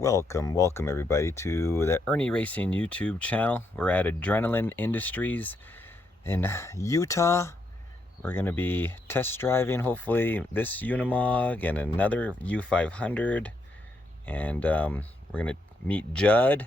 Welcome everybody to the Irnieracing YouTube channel. We're at Adrenalin Industries in Utah. We're going to be test driving hopefully this Unimog and another U500, and we're going to meet Judd,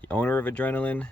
the owner of Adrenalin.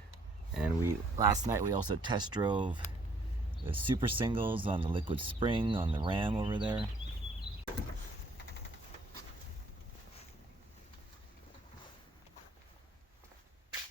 And last night we also test drove the super singles on the liquid spring on the Ram over there.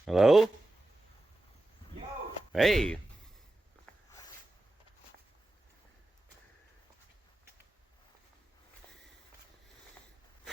Hello? Yo! Hey!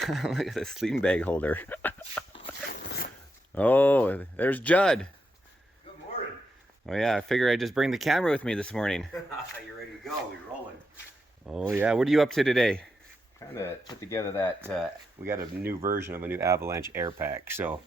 Look at the sleeping bag holder. Oh, there's Judd. Good morning. Oh yeah, I figured I'd just bring the camera with me this morning. You're ready to go. You're rolling. Oh yeah, what are you up to today? Kind of put together that, we got a new version of a new Avalanche air pack, so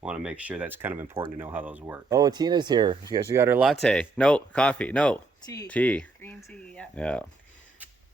want to make sure that's kind of important to know how those work. Oh, Tina's here. She got her latte. No, coffee. No. Tea. Green tea, yep. Yeah.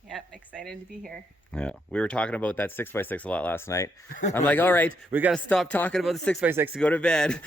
Yep, excited to be here. Yeah. We were talking about that 6x6 a lot last night. I'm like, all right, we got to stop talking about the 6x6 to go to bed.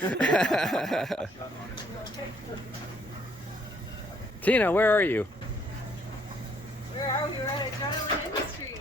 Tina, where are you? Where are we? We're at Adrenalin Industries.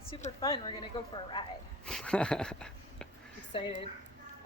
Super fun. We're going to go for a ride. Excited.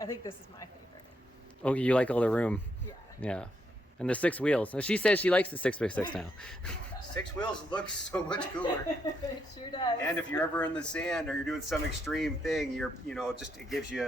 I think this is my favorite. Oh, you like all the room? Yeah. Yeah. And the 6 wheels. She says she likes the 6x6 now. 6 wheels looks so much cooler. It sure does. And if you're ever in the sand or you're doing some extreme thing, it gives you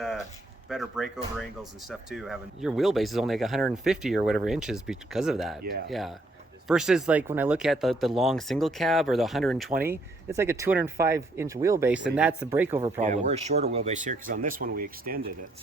better breakover angles and stuff too. Your wheelbase is only like 150 or whatever inches because of that. Yeah. Yeah. Versus like when I look at the long single cab or the 120, it's like a 205-inch wheelbase, and that's the breakover problem. Yeah, we're a shorter wheelbase here because on this one we extended it.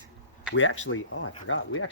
We actually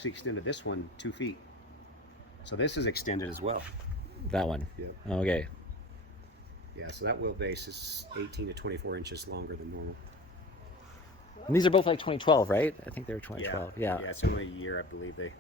extended this one 2 feet. So this is extended as well. That one? Yep. Okay. Yeah, so that wheelbase is 18 to 24 inches longer than normal. And these are both like 2012, right? I think they were 2012. Yeah. Yeah, it's only a year, I believe they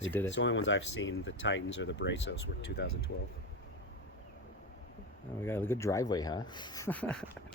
did it. It's the only ones I've seen. The Titans or the Brazos were 2012. Oh, we got a good driveway, huh?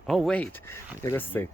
Oh, wait. Look at this thing.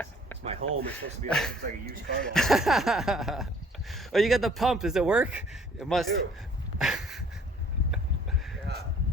It's my home. It's supposed to be like a used car lot. Oh, you got the pump. Does it work? It must. Yeah.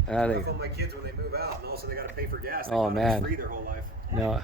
I I think. tell my kids when they move out, and all of a sudden they got to pay for gas. They Oh, thought it man. was free their whole life. No.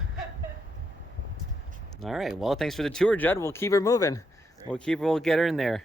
All right. Well, thanks for the tour, Judd. We'll keep her moving. Great. We'll get her in there.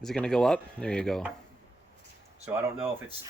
Is it going to go up? There you go. So I don't know if it's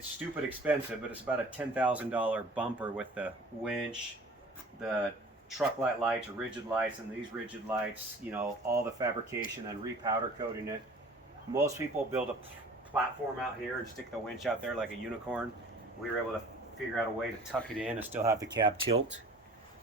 stupid expensive, but it's about a $10,000 bumper with the winch, the truck light lights or rigid lights, and these rigid lights, all the fabrication and repowder coating it. Most people build a platform out here and stick the winch out there like a unicorn. We were able to figure out a way to tuck it in and still have the cab tilt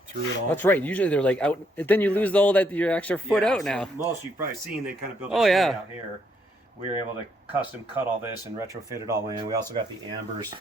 through it all. That's right. Usually they're like out. Then you lose all that your extra foot out so now. Most you've probably seen they kind of build a Oh, yeah. out here. We were able to custom cut all this and retrofit it all in. We also got the Ambers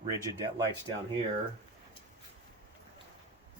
rigid lights down here.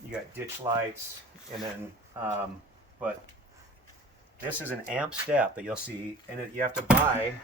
You got ditch lights, and then, but this is an amp step that you'll see, and you have to buy.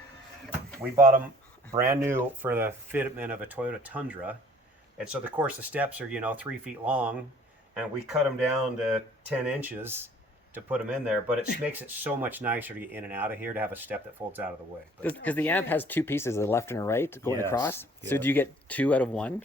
We bought them brand new for the fitment of a Toyota Tundra, and so of course the steps are 3 feet long, and we cut them down to 10 inches to put them in there, but it makes it so much nicer to get in and out of here to have a step that folds out of the way. Because the amp has two pieces, a left and a right, going Yes. across. So Yeah. do you get 2 out of 1?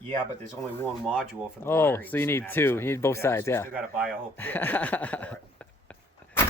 Yeah, but there's only one module for the Oh, wiring so you need schematics. 2. You need both sides, so you yeah. still got to buy a whole kit for it.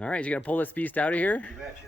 All right, you gonna pull this beast out of here? You betcha.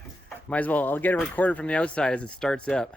Might as well. I'll get it recorded from the outside as it starts up.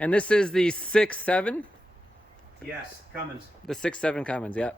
And this is the 6.7? Yes, Cummins. The 6.7 Cummins, yeah.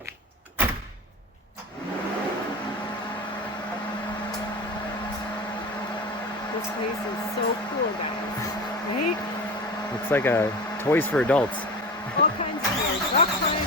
This place is so cool, guys. Right? Looks like a toys for adults. All kinds of gear. Rock climbing,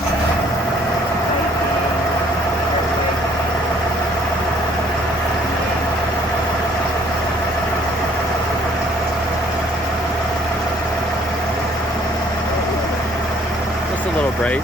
Just a little bright.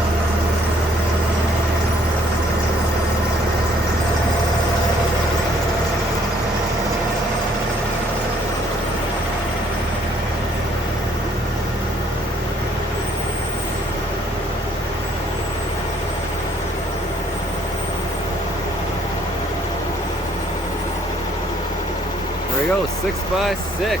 we go, 6x6.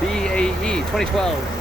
BAE 2012.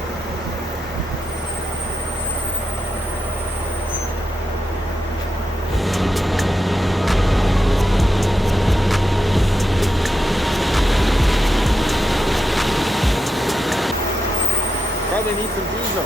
Probably need some diesel.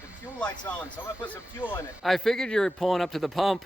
The fuel light's on, so I'm gonna put some fuel in it. I figured you were pulling up to the pump.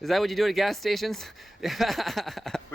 Is that what you do at gas stations? We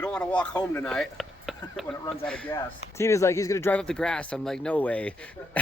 don't want to walk home tonight when it runs out of gas. Tina's like, he's gonna drive up the grass. I'm like, no way.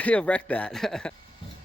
He'll wreck that. What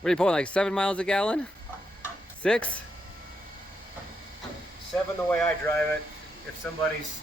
are you pulling, like 7 miles a gallon? 6? 7 the way I drive it. If somebody's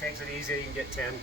takes it easy, you can get 10.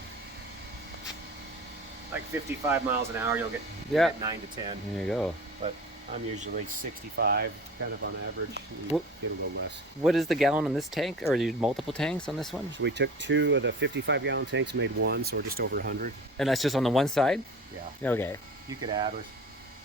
Like 55 miles an hour, you'll get, Yeah. get 9 to 10. There you go. But I'm usually 65, kind of on average. What- Get a little less. What is the gallon on this tank? Or do you multiple tanks on this one? So we took 2 of the 55-gallon tanks, made 1, so we're just over 100. And that's just on the one side? Yeah. Okay. You could add,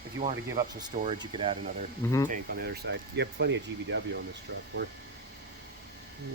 if you wanted to give up some storage, you could add another tank on the other side. You have plenty of GVW on this truck.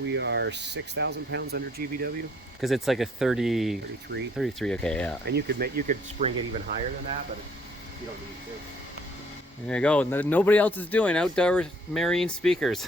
We are 6,000 pounds under GVW. Because it's like a 33. 33, okay, yeah. And you could spring it even higher than that, but you don't need to. There you go. Nobody else is doing outdoor marine speakers.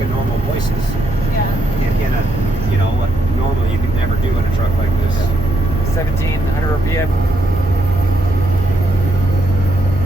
Normal voices Yeah. in a, you know, what normally you could never do in a truck like this. 1700 RPM.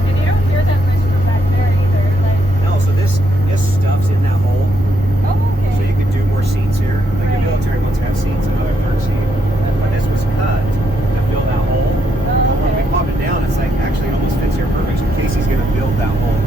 And you don't hear that much from back there either. Like, No, so this stuff's in that hole, oh, okay. so you could do more seats here. Like Right. the military ones have seats, another third seat. But this was cut to fill that hole. Oh, When we okay. pop it down, it's like actually it almost fits here perfect. So Casey's gonna build that whole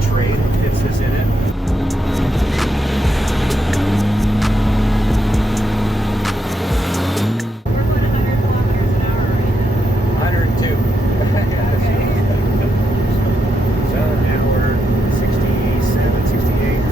tray that fits this in it. We're going 100 kilometers an hour right 102. now. Okay. So now we're 67, 68.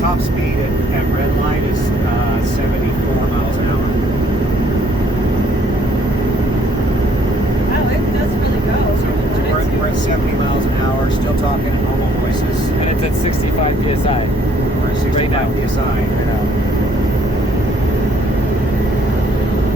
Top speed at red light is 74 miles an hour. Wow, it does really go. So we're at 70 miles an hour, still talking normal voices. And it's at 65 PSI. We're at 65 Right now. PSI. Right now.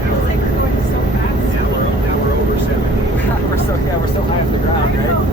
Feels like we're going so fast. Now we're over 70. we're so high off the ground, I know. right?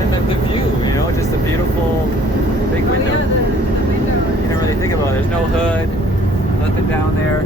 And then the view, you know, just a beautiful big Oh, window. yeah, the window. You don't really think about it. There's no hood, nothing down there.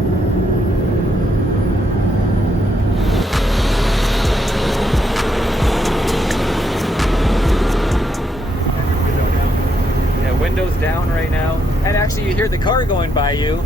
Yeah, windows down right now. And actually you hear the car going by you,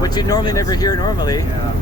which you normally never hear normally. Yeah.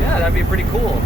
Yeah, that'd be pretty cool.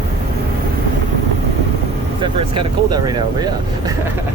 Except for it's kind of cold out right now, but yeah.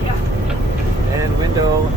Yeah. And window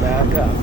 back up.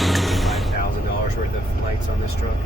$5,000 worth of lights on this truck.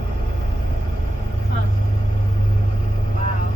Huh. Wow.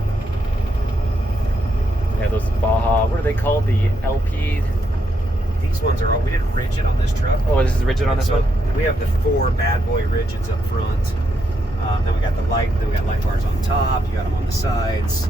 Yeah, those Baja, what are they called? The LP. These ones are, we did rigid on this truck. Oh, this is rigid on this So one? we have the 4 bad boy rigids up front. Then we got the light, then we got light bars on top. You got them on the sides.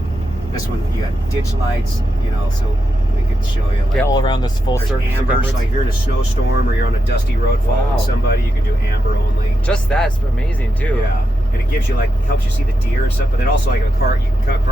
This one, you got ditch lights, you know, so we could show you. Like, Yeah, all around this full there's circle. amber, so like if you're in a snowstorm or you're on a dusty road following Wow. somebody, you can do amber only. Just that's amazing too. Yeah, and it gives you like, helps you see the deer and stuff, but then also like if a car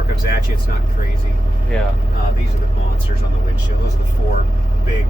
comes at you, it's not crazy. Yeah. These are the monsters on the windshield. Those are the 4 big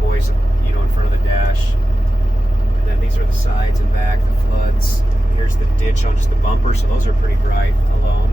boys, you know, in front of the dash. And then these are the sides and back, the floods. Here's the ditch on just the bumper, so those are pretty bright alone.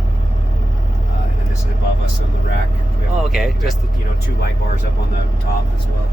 And then This is above us on the rack. We have, Oh, okay. Just you know, 2 light bars up on the top as well.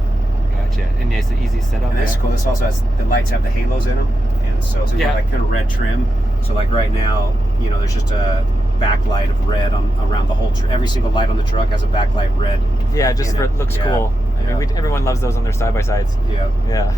Gotcha. And it's an easy setup. And this is cool. This also has the lights have the halos in them, and so we got like kind of red trim. So like right now, you know, there's just a backlight of red around the whole. Every single light on the truck has a backlight red. Yeah, just for it looks cool. I mean, everyone loves those on their side by sides. Yeah. Yeah.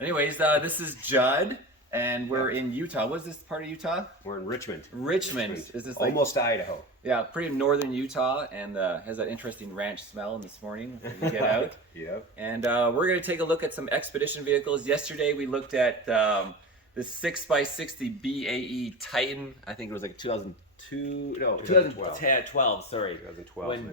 Anyways, this is Judd, and we're in Utah. What's this part of Utah? We're in Richmond. Richmond. Is this like, almost Idaho? Yeah, pretty northern Utah, and has that interesting ranch smell in this morning when you get out. Yep. And we're going to take a look at some expedition vehicles. Yesterday we looked at the 6x60 BAE Titan. I think it was like 2002, no, 2012, sorry. 2012. When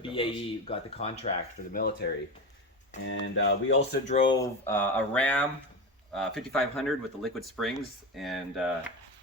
BAE got the contract for the military. And we also drove a RAM 5500 with the liquid springs, and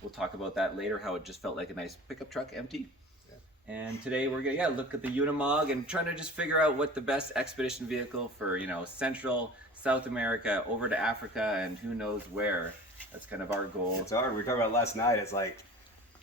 we'll talk about that later, how it just felt like a nice pickup truck, empty. Yeah. And today we're gonna look at the Unimog and trying to just figure out what the best expedition vehicle for, you know, Central, South America, over to Africa, and who knows where. That's kind of our goal. It's hard. We were talking about it last night. It's like,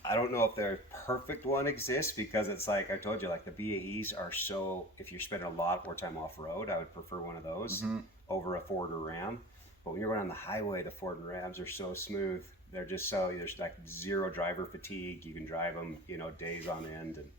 I don't know if the perfect one exists, because it's like I told you, like the BAEs are so, if you're spending a lot more time off-road, I would prefer one of those over a Ford or Ram. But when you're going on the highway, the Ford and Rams are so smooth. They're just so, there's like zero driver fatigue. You can drive them, you know, days on end, and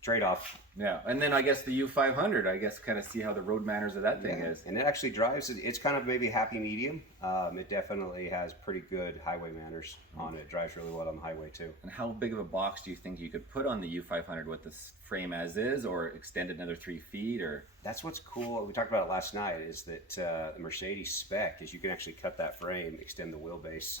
trade-off. Yeah, and then I guess the U500, I guess kind of see how the road manners of that thing is. And it actually drives, it's kind of maybe happy medium. It definitely has pretty good highway manners on it. It drives really well on the highway too. And how big of a box do you think you could put on the U500 with this frame as is, or extend it another 3 feet, or? That's what's cool. We talked about it last night, is that the Mercedes spec is you can actually cut that frame, extend the wheelbase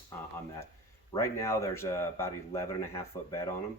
on that. Right now there's about 11.5-foot bed on them.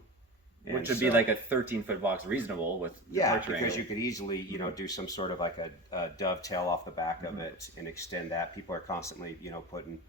Which would be like a 13-foot box, reasonable with because angle. You could easily, you know, do some sort of like a dovetail off the back of it and extend that. People are constantly, you know, putting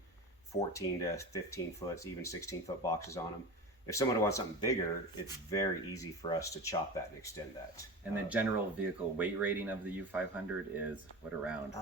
14 to 15 foot, even 16-foot boxes on them. If someone wants something bigger, it's very easy for us to chop that and extend that. And the general vehicle weight rating of the U500 is what, around?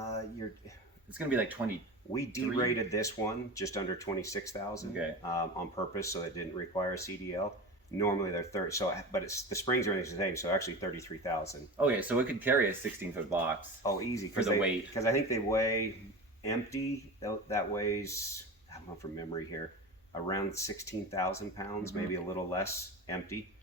It's going to be like 20. We derated this one just under 26,000 on purpose, so it didn't require a CDL. Normally they're 30, so but it's the springs are the same, so actually 33,000. Okay, so it could carry a 16-foot box. Oh, easy for the weight. Because I think they weigh empty. That weighs, I don't know from memory here, around 16,000 pounds, maybe a little less empty.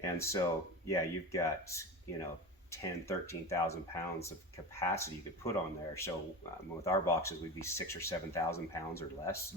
And so yeah, you've got, you know, 13,000 pounds of capacity you could put on there. So with our boxes, we'd be 6,000 or 7,000 pounds or less.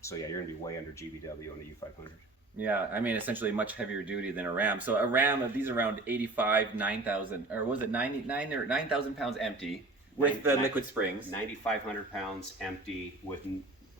So yeah, you're gonna be way under GVW on the U500. Yeah, I mean, essentially much heavier duty than a Ram. So a Ram of these around 85, 9,000, or was it 99 or 9,000 pounds empty with the liquid springs? 9,500 pounds empty with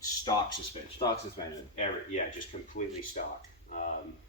stock suspension. Stock suspension. Yeah, just completely stock.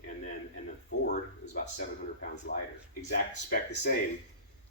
And then Ford is about 700 pounds lighter. Exact spec the same,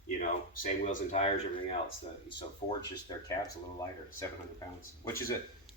you know, same wheels and tires, everything else. So Ford's just, their cab's a little lighter, 700 pounds, which is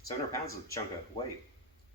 700 pounds is a chunk of weight.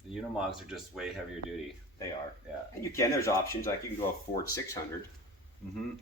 The Unimogs are just way heavier duty. They are, yeah. And there's options, like you can go a Ford 600,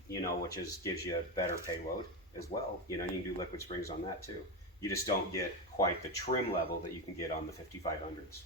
you know, which gives you a better payload as well. You know, you can do liquid springs on that too. You just don't get quite the trim level that you can get on the 5500s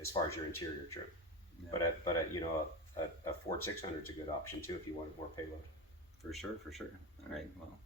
as far as your interior trim. Yeah. But you know, a Ford 600 is a good option too if you wanted more payload. For sure, for sure. All right, well,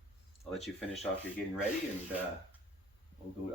I'll let you finish off your getting ready, and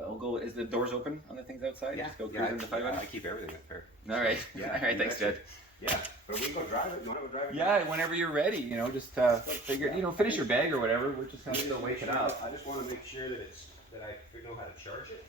I'll go. Is the doors open on the things outside? Yeah. Just go cruising the 500? I keep everything up there. All right. Yeah. All right. Thanks, Judd. Yeah. But we can go drive it. You want to go drive it? Yeah. Whenever you're ready, you know, just figure, you know, finish your bag or whatever. We're just kind of still waking up. I just want to make sure that I know how to charge it.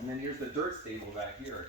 And then here's the dirt stable back here.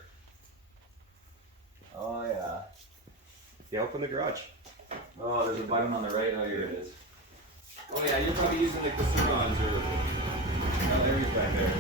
Oh yeah. Yeah. Open the garage. Oh, there's a button on the right. Oh, here it is. Oh yeah, you're probably using like the Surons or. Oh, there he's back there.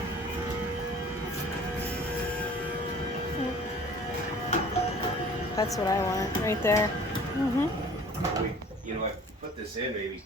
That's what I want right there. You know, I put this in maybe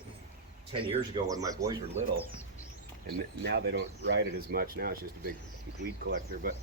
10 years ago when my boys were little, and now they don't ride it as much. Now it's just a big weed collector. But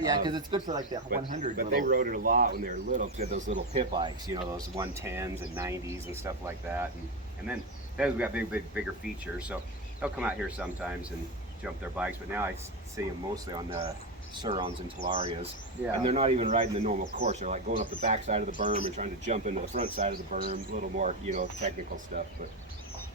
Yeah, because it's good for like the 100. But they rode it a lot when they were little. They had those little pit bikes, you know, those 110s and 90s and stuff like that. And then they've got bigger features. So they'll come out here sometimes and jump their bikes. But now I see them mostly on the Surons and Talarias. Yeah. And they're not even riding the normal course. They're like going up the back side of the berm and trying to jump into the front side of the berm. A little more, you know, technical stuff. But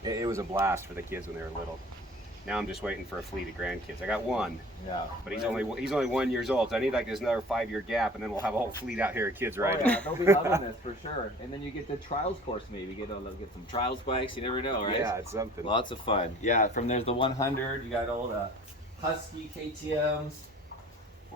it was a blast for the kids when they were little. Now I'm just waiting for a fleet of grandkids. I got one. Yeah. But he's only 1 year old. So I need like this another 5-year gap, and then we'll have a whole fleet out here of kids riding. Oh, yeah, they'll be loving this for sure. And then you get the trials course, maybe get some trials bikes. You never know, right? Yeah, it's something. Lots of fun. Yeah, from there's the 100. You got all the Husky KTM's.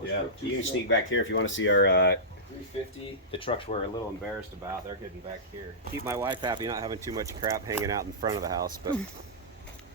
Yeah, you can sneak back here if you want to see our 350. the trucks we're a little embarrassed about. They're hidden back here. Keep my wife happy, not having too much crap hanging out in front of the house, but.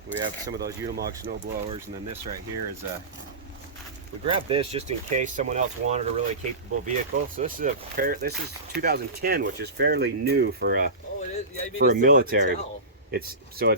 We have some of those Unimog snow blowers, and then this right here is we grabbed this just in case someone else wanted a really capable vehicle. So this is this is 2010, which is fairly new for a for a military. It's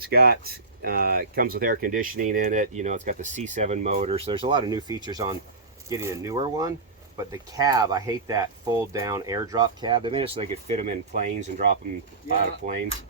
got it comes with air conditioning in it. You know, it's got the C7 motor. So there's a lot of new features on getting a newer one. But the cab, I hate that fold down airdrop cab. They made it so they could fit them in planes and drop them out of planes.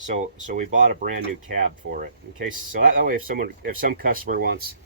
So we bought a brand new cab for it. In case, so that way if some customer wants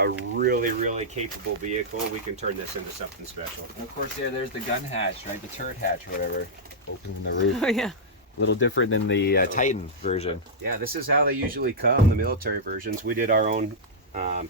a really capable vehicle, we can turn this into something special. And of course, yeah, there's the gun hatch, right? The turret hatch or whatever. Opens in the roof. Oh yeah. A little different than the Titan version. Yeah, this is how they usually come, the military versions. We did our own,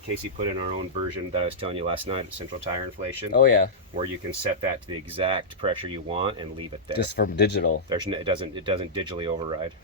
Casey put in our own version that I was telling you last night, central tire inflation. Oh yeah. Where you can set that to the exact pressure you want and leave it there. Just from digital. It doesn't digitally override.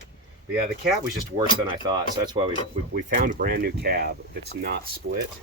But yeah, the cab was just worse than I thought, so that's why we found a brand new cab that's not split.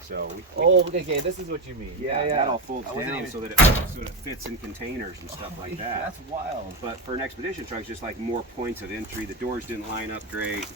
So okay, this is what you mean. Yeah, that all folds down so that it fits in containers and stuff like that. That's wild. But for an expedition truck, it's just like more points of entry. The doors didn't line up great,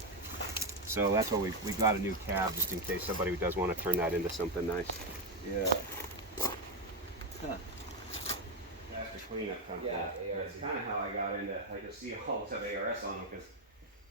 so that's why we got a new cab just in case somebody does want to turn that into something nice. Yeah. Huh. That's the cleanup company. Yeah, That's kind of how I got into. Like you'll see, all have ARS on them because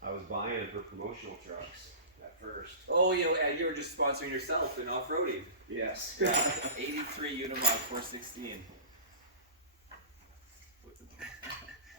I was buying them for promotional trucks at first. Oh, you were just sponsoring yourself in off-roading. Yes. Yeah. 83 Unimog 416.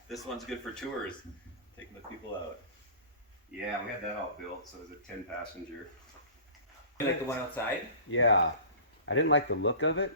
This one's good for tours, taking the people out. Yeah, we had that all built, so it was a 10-passenger. You like the one outside? Yeah, I didn't like the look of it.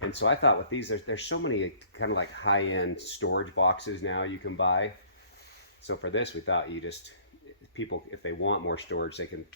And so I thought with these, there's so many kind of like high-end storage boxes now you can buy. So for this, we thought people, if they want more storage, they can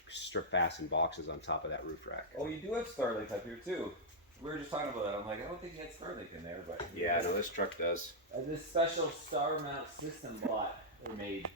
fasten boxes on top of that roof rack. Oh, you do have Starlink up here too. We were just talking about that. I'm like, I don't think you had Starlink in there, but Yeah, no, this truck does. This special star mount system bot they made.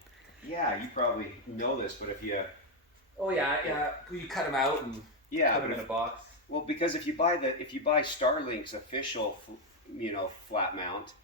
Yeah, you probably know this, but if you Oh yeah. You cut them out and put them in a box. Well, because if you buy Starlink's official, flat mount,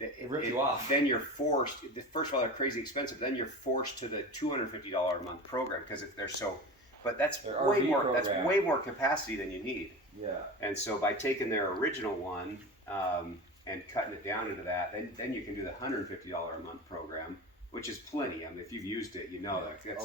It rips you off. Then you're forced. First of all, they're crazy expensive. Then you're forced to the $250 a month program because if they're so. But that's way more. Program. That's way more capacity than you need. Yeah. And so by taking their original one and cutting it down into that, then you can do the $150 a month program, which is plenty. I mean, if you've used it, you know that.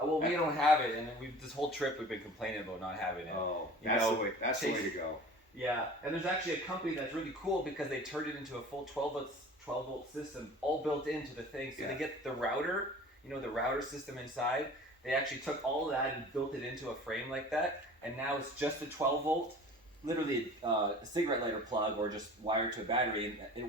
Well, we don't have it, and this whole trip we've been complaining about not having it. Oh, that's the way to go. Yeah, and there's actually a company that's really cool because they turned it into a full 12-volt system, all built into the thing. So they get the router, the router system inside. They actually took all of that and built it into a frame like that, and now it's just a 12-volt, literally a cigarette lighter plug or just wired to a battery, and it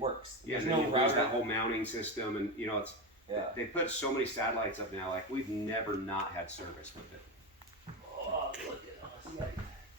works. Yeah, there's no router. That whole mounting system, and it's. Yeah. They put so many satellites up now, like we've never not had service with it. Oh, look at us. We got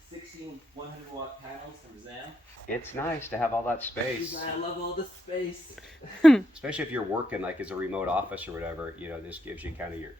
16 100-watt panels from ZAM. It's nice to have all that space. I love all the space. Especially if you're working like as a remote office or whatever, this gives you kind of your,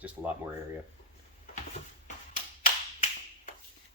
just a lot more area.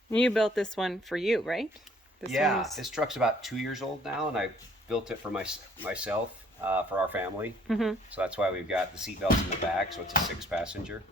You built this one for you, right? This truck's about 2 years old now, and I built it for myself. For our family. So that's why we've got the seat belts in the back, so it's a 6-passenger,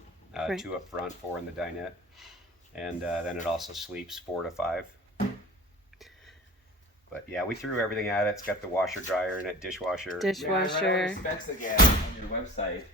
2 up front, 4 in the dinette, and then it also sleeps 4 to 5. But yeah, we threw everything at it. It's got the washer dryer in it, dishwasher. Yeah, I read all the specs again on your website.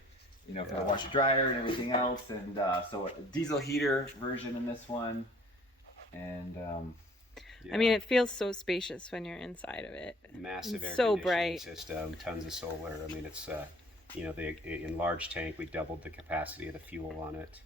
you know, for the washer dryer and everything else. And so a diesel heater version in this one. And I mean, it feels so spacious when you're inside of it. Massive air so conditioning bright system, tons of solar. I mean, it's you know, the enlarged tank. We doubled the capacity of the fuel on it.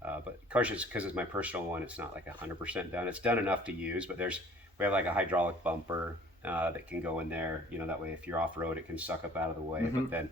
But of course, because it's my personal one, it's not like 100% done. It's done enough to use, but we have like a hydraulic bumper that can go in there. You know, that way if you're off road, it can suck up out of the way. But then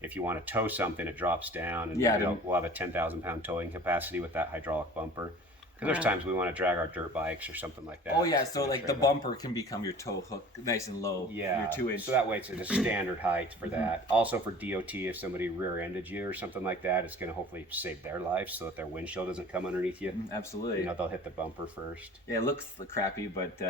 if you want to tow something, it drops down, and we'll have a 10,000 pound towing capacity with that hydraulic bumper. Because there's times we want to drag our dirt bikes or something like that. oh yeah, so like the bumper can become your tow hook, nice and low. Yeah, your 2-inch. so that way it's a standard height for that. Also for DOT, if somebody rear-ended you or something like that, it's going to hopefully save their life so that their windshield doesn't come underneath you. Absolutely. You know, they'll hit the bumper first. Yeah, it looks crappy, but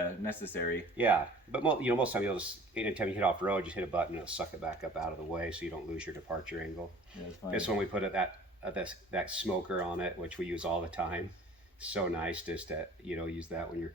necessary. Yeah, but you know, most time you'll just, anytime you hit off road, just hit a button and it'll suck it back up out of the way so you don't lose your departure angle. Yeah, it's fine. This one we put that smoker on it, which we use all the time. So nice just to, you know, use that when you're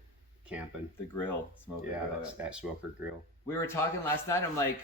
camping. The grill smoker. Yeah, grill. that's that smoker grill. We were talking last night. I'm like,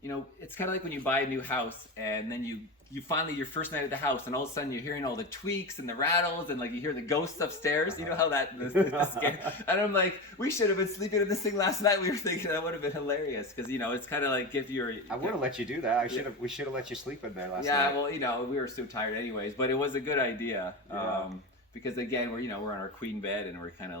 you know, it's kind of like when you buy a new house and then you finally, your first night at the house, and all of a sudden you're hearing all the tweaks and the rattles and like you hear the ghosts upstairs. You know how the scary. And I'm like, we should have been sleeping in this thing last night. We were thinking that would have been hilarious because, you know, it's kind of like if you're. I would have let you do that. We should have let you sleep in there last night. Yeah, well, you know, we were so tired anyways, but it was a good idea. Yeah. Because again, we're on our queen bed and we're kind of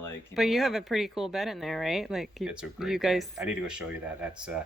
like. But you have a pretty cool bed in there, right? Like It's a great you guys. bed. I need to go show you that. That's so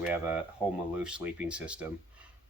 we have a home aloof sleeping system.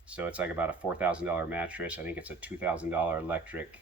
So it's like about a $4,000 mattress. I think it's a $2,000 electric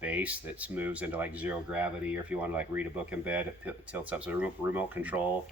base that moves into like zero gravity, or if you want to like read a book in bed, it tilts up. So remote control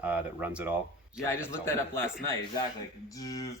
that runs it all. Yeah, I just looked that up last night. Exactly.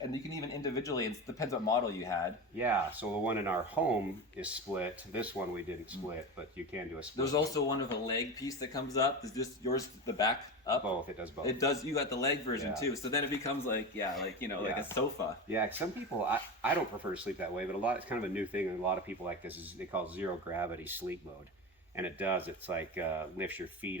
And you can even individually, it depends what model you had. Yeah, so the one in our home is split. This one we didn't split, but you can do a split. There's also one with a leg piece that comes up. Is this yours, the back up? Both, it does both. It does, you got the leg version too. So then it becomes like, like a sofa. Yeah, some people, I don't prefer to sleep that way, but it's kind of a new thing, and a lot of people like this, they call zero gravity sleep mode. And it does, it's like lifts your feet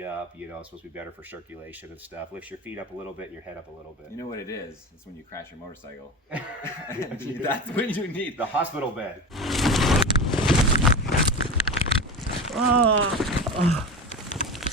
up, you know, it's supposed to be better for circulation and stuff. Lifts your feet up a little bit and your head up a little bit. You know what it is? It's when you crash your motorcycle. That's when you need the hospital bed.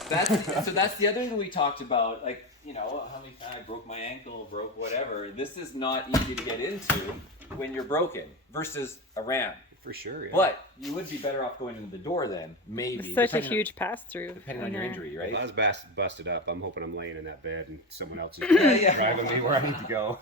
That's the other thing we talked about, like, you know, how many times I broke my ankle, broke whatever. This is not easy to get into when you're broken versus a RAM. For sure, yeah. But you would be better off going into the door then, maybe. It's such a huge pass through. Depending on your injury, right? Well, I was busted up. I'm hoping I'm laying in that bed and someone else is driving me where I need to go.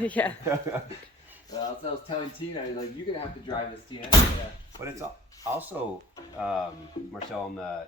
Yeah. I was telling Tina, like, you're going to have to drive this, Tina. Yeah. But it's also, Marcel, on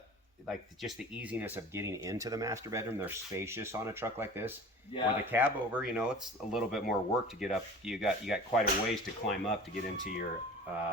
just the easiness of getting into the master bedroom. They're spacious on a truck like this. Yeah. Where the cab over, you know, it's a little bit more work to get up. You got quite a ways to climb up to get into your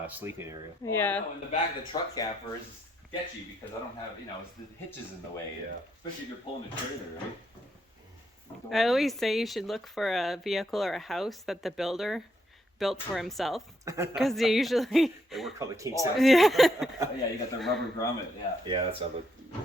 sleeping area. Yeah. Oh, in the back of the truck camper is sketchy because I don't have, you know, it's the hitches in the way. Yeah. Especially if you're pulling a trailer, right? I always say you should look for a vehicle or a house that the builder built for himself, because they usually. They work called the king size. Yeah. Oh, yeah, you got the rubber grommet. Yeah. Yeah, that's a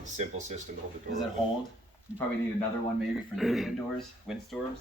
simple system to hold the door. Does it open. hold? You probably need another one maybe for the indoors, windstorms.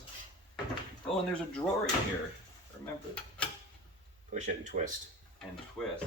Oh, and there's a drawer in here. Remember. Push it and twist. And twist.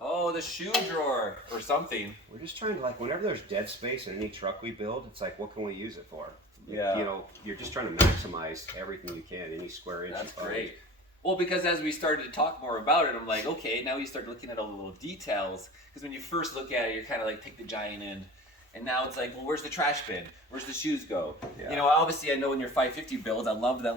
Oh, the shoe drawer or something. We're just trying to, like, whenever there's dead space in any truck we build, it's like, what can we use it for? Yeah. You know, you're just trying to maximize everything you can, any square inch. That's you find. great. Well, because as we started to talk more about it, I'm like, okay, now you start looking at all the little details. Because when you first look at it, you're kind of like, take the giant end. And now it's like, well, where's the trash bin? Where's the shoes go? Yeah. You know, obviously I know in your 550 build, I love that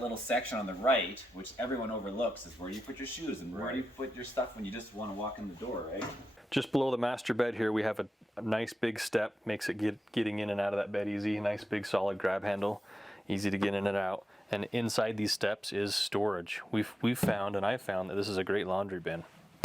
little section on the right, which everyone overlooks, is where you put your shoes and where you put your stuff when you just want to walk in the door, right? Just below the master bed here, we have a nice big step, makes it getting in and out of that bed easy. Nice big solid grab handle, easy to get in and out. And inside these steps is storage. We've found, and I've found, that this is a great laundry bin.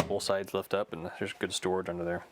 Both sides lift up and there's good storage under there.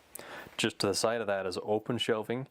Just to the side of that is open shelving.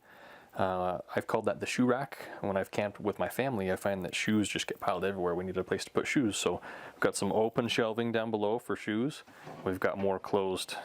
I've called that the shoe rack. When I've camped with my family, I find that shoes just get piled everywhere. We need a place to put shoes. So we've got some open shelving down below for shoes. We've got more enclosed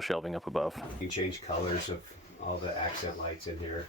shelving up above. You change colors of all the accent lights in here.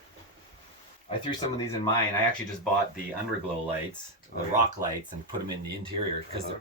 I threw some of these in mine. I actually just bought the underglow lights, the rock lights, and put them in the interior because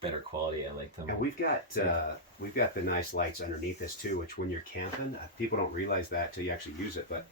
better quality. I like them. And we've got the nice lights underneath this too, which when you're camping, people don't realize that till you actually use it. But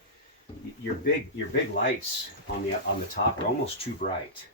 your big lights on the top are almost too bright.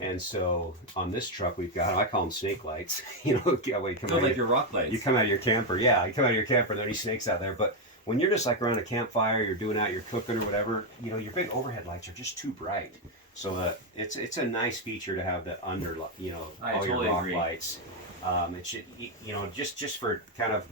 And so on this truck we've got, I call them snake lights. You know, you come out like your rock lights. You come out of your camper, yeah. You come out of your camper, and there are any snakes out there. But when you're just like around a campfire, you're doing out, you're cooking or whatever, you know, your big overhead lights are just too bright. So it's a nice feature to have that under, you know, all your rock lights. It should, you know, just for kind of,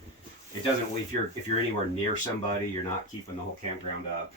it doesn't, if you're anywhere near somebody, you're not keeping the whole campground up.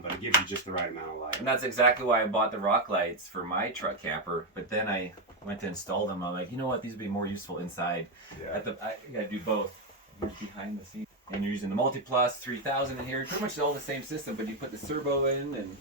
But it gives you just the right amount of light. And that's exactly why I bought the rock lights for my truck camper. But then I went to install them. I'm like, you know what? These would be more useful inside. Yeah. I gotta do both. Here's behind the scenes. And you're using the Multiplus 3000 in here. Pretty much all the same system, but you put the servo in. And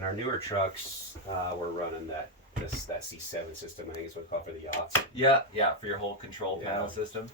our newer trucks, we're running that C7 system. I think is what it's called for the yachts. Yeah, for your whole control panel system.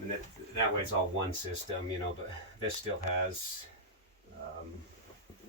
And that way it's all one system, you know. But this still has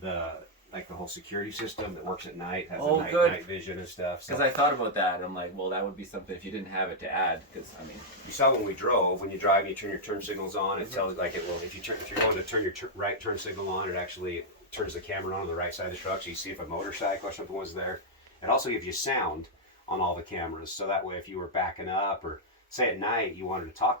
the whole security system that works at night, has the night vision and stuff. Because I thought about that, and I'm like, well, that would be something if you didn't have it to add. Because I mean, you saw when we drove, when you drive, you turn your turn signals on. It tells like it will. If you're going to turn your right turn signal on, it actually turns the camera on the right side of the truck, so you see if a motorcycle or something was there. It also gives you sound on all the cameras, so that way if you were backing up or say at night you wanted to talk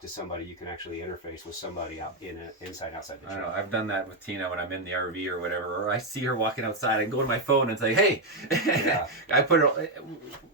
to somebody, you can actually interface with somebody out inside outside the truck. I don't know. I've done that with Tina when I'm in the RV or whatever, or I see her walking outside. I go to my phone and say, "Hey," Yeah. I put it.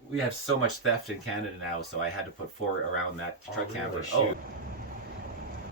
We have so much theft in Canada now, so I had to put 4 around that truck camper. Oh.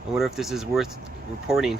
I wonder if this is worth reporting.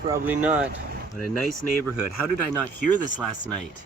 Probably not. But a nice neighborhood. How did I not hear this last night?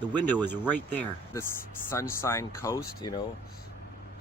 The window was right there. This Sunshine Coast, you know,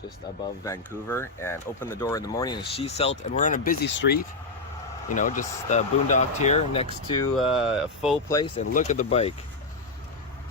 just above Vancouver, and open the door in the morning and she's out, and we're on a busy street, you know, just boondocked here next to a faux place, and look at the bike.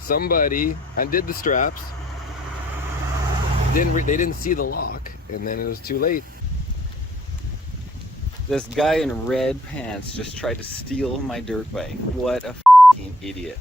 Somebody undid the straps, they didn't see the lock, and then it was too late. This guy in red pants just tried to steal my dirt bike. What a f***ing idiot.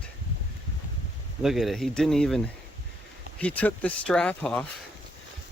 Look at it, he took the strap off.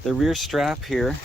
The rear strap here,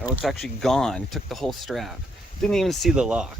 oh, it's actually gone. He took the whole strap. Didn't even see the lock.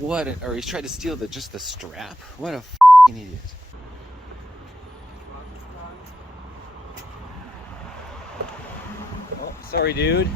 Or he's tried to steal just the strap. What a f***ing idiot. Oh, sorry, dude.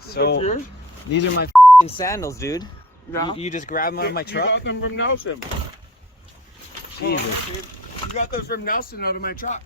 So, these are my f***ing sandals, dude. Yeah. You just grab them out of my truck? You got them from Nelson. Jesus. You got those from Nelson out of my truck.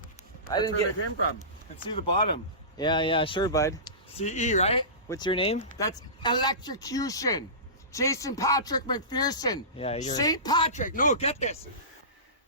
I didn't That's where get... they came from. And see the bottom. Yeah, sure, bud. CE, right? What's your name? That's electrocution. Jason Patrick McPherson. Yeah, you're... St. Patrick. No, get this.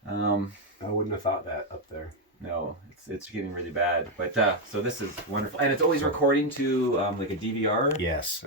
I wouldn't have thought that up there. No, it's getting really bad. But so this is wonderful, and it's always recording to like a DVR. Yes.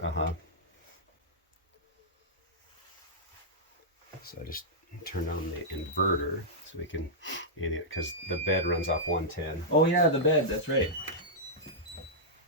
So I just turned on the inverter so we can, because the bed runs off 110. Oh yeah, the bed. That's right.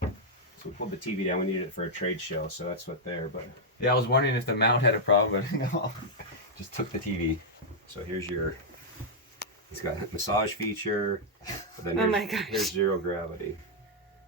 So we pulled the TV down. We needed it for a trade show, so that's what there. But Yeah, I was wondering if the mount had a problem, but no, just took the TV. so here's your. It's got a massage feature. But then Oh my gosh. Here's zero gravity.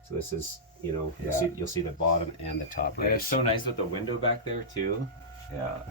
So this is, you know, Yeah. you'll see the bottom and the top. And it's so nice with the window back there too. Yeah.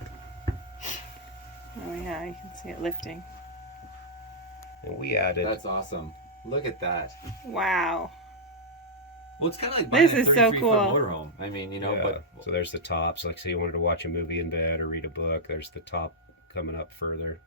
Oh yeah, you can see it lifting. And we added. That's awesome. Look at that. Wow. Well, it's kind of like buying This a is so 33-foot cool. motorhome. I mean, you know, Yeah. but So there's the top. So like say you wanted to watch a movie in bed or read a book, there's the top coming up further.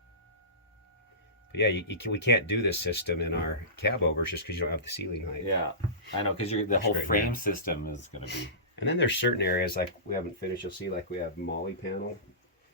But yeah, we can't do this system in our cab overs just because you don't have the ceiling height. yeah, I know, because the whole great, frame yeah. system is going to be. And then there's certain areas like we haven't finished. You'll see like we have Molly panel.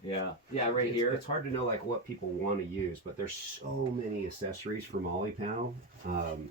Yeah, right It's- here. It's hard to know like what people want to use, but there's so many accessories for Molly panel.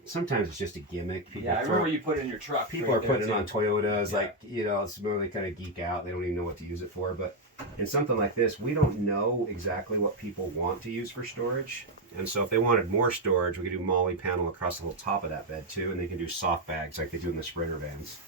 Sometimes it's just a gimmick. People Yeah, I remember you put it in your truck. People right are putting it there, on too. Toyotas, Yeah. like, you know, it's more they kind of geek out. They don't even know what to use it for. But in something like this, we don't know exactly what people want to use for storage. And so if they wanted more storage, we could do Molly panel across the whole top of that bed too. And they can do soft bags like they do in the Sprinter vans.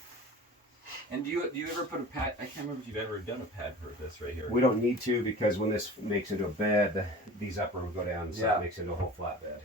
And do you ever put a pad? I can't remember if you've ever done a pad for this right here. We don't need to because when this makes into a bed, these upper will go down, so Yeah. it makes it into a whole flat bed.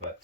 But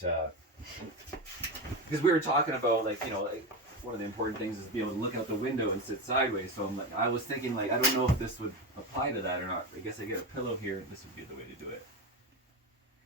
Because we were talking about, like, you know, like, one of the important things is to be able to look out the window and sit sideways. So I'm like, I was thinking, like, I don't know if this would apply to that or not. I guess I get a pillow here. This would be the way to do it.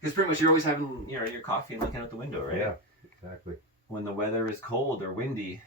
Because pretty much you're always having, you know, your coffee and looking out the window, right? yeah, exactly. When the weather is cold or windy.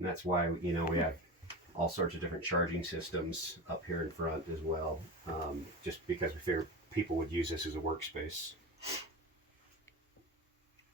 And that's why, you know, we have all sorts of different charging systems up here in front as well. Just because we figured people would use this as a workspace.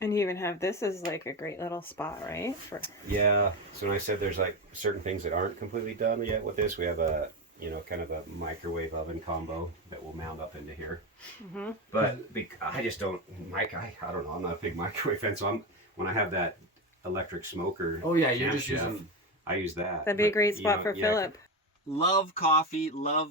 And you even have this as like a great little spot, right? For Yeah. So when I said there's like certain things that aren't completely done yet with this, we have a, you know, kind of a microwave oven combo that will mount up into here. mm-hmm. But I just don't, I don't know, I'm not a big microwave fan, so when I have that electric smoker. Oh yeah, you're Camp just Chef, using. I use that. That'd be a But, great you spot know, for yeah, Philip. Love coffee, love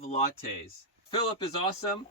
lattes. Philip is awesome.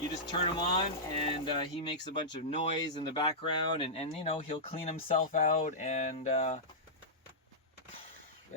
You just turn him on and he makes a bunch of noise in the background and you know, he'll clean himself out and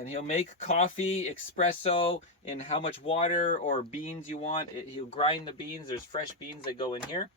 he'll make coffee, espresso, in how much water or beans you want. He'll grind the beans. There's fresh beans that go in here.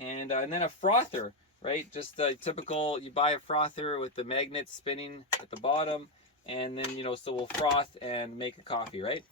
And then a frother, right? Just typical, you buy a frother with the magnet spinning at the bottom. And then, you know, so we'll froth and make a coffee, right?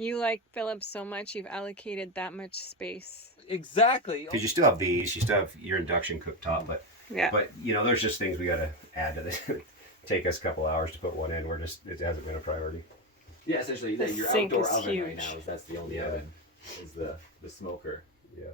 You like Philip so much, you've allocated that much space. Exactly. Because you still have these, you still have your induction cooktop, but Yeah. But you know, there's just things we got to add to this. Take us a couple hours to put one in. It hasn't been a priority. Yeah, essentially, The your sink outdoor is oven huge. right now is that's the only Yeah. oven, is the smoker. Yeah.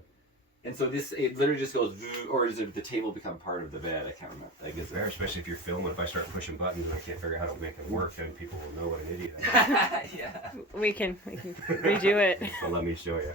And so this, it literally just goes, or does the table become part of the bed? I can't remember. I guess. There, especially if you're filming. If I start pushing buttons and I can't figure out how to make it work, then people will know what an idiot I am. Yeah. We can redo it. So let me show you.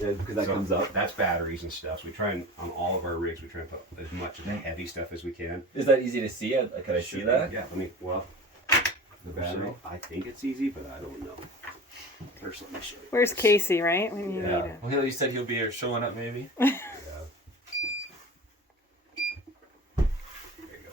Yeah, because that So comes up. That's batteries and stuff. So we try and on all of our rigs, we try and put as much of the heavy stuff as we can. Is that easy to see? Can I see Should that? be. Yeah. Let me. Well, The battery. I think it's easy, but I don't know. First, let me show you. Where's this. Casey, right? When you Yeah. need him. Well, you said he'll be showing up maybe. Yeah. There you go.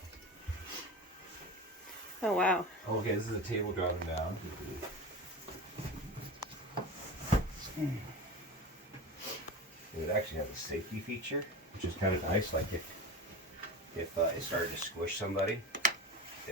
Oh, wow. Okay, this is a table dropping down. And it actually has a safety feature, which is kind of nice. Like if it started to squish somebody.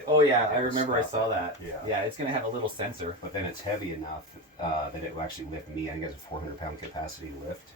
Oh yeah, it I will remember I stop saw it. that. Yeah. Yeah, it's gonna have a little sensor. But then it's heavy enough that it will actually lift me. I think it has a 400-pound capacity lift.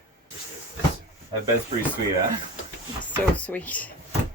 That bed's pretty sweet, huh? So sweet. And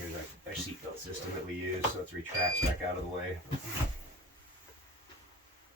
here's our seatbelt system that we use, so it retracts back out of the way.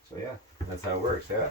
So yeah, that's how it works. Yeah.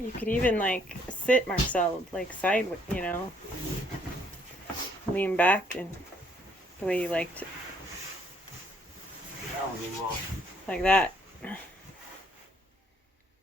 You could even like sit, Marcel, like sideways, you know, lean back and the way you like to, Yeah, I mean, well, like that.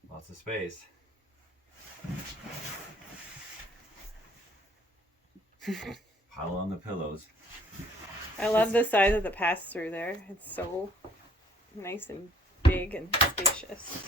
lots of space. Pile on the pillows. I love the size of the pass-through there. It's so nice and big and spacious.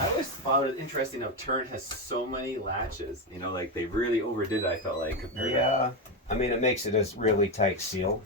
I always found it interesting how Turn has so many latches. You know, like they really overdid it, I felt like, compared Yeah. I mean, it makes it a really tight seal,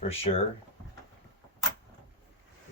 for sure.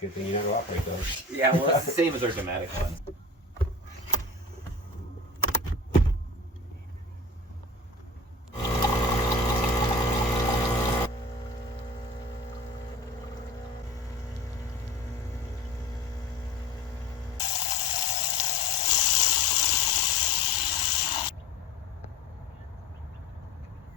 Good thing you know how to operate those. to. Yeah, well, it's the same as our Dematic one.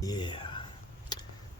Yeah.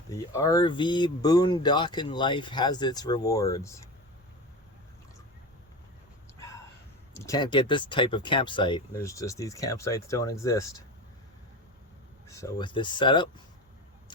The RV boondocking life has its rewards. You can't get this type of campsite. There's just, these campsites don't exist. So with this setup,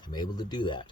I'm able to do that.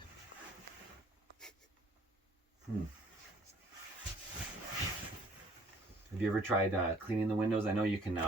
Have you ever tried cleaning the windows? I know you can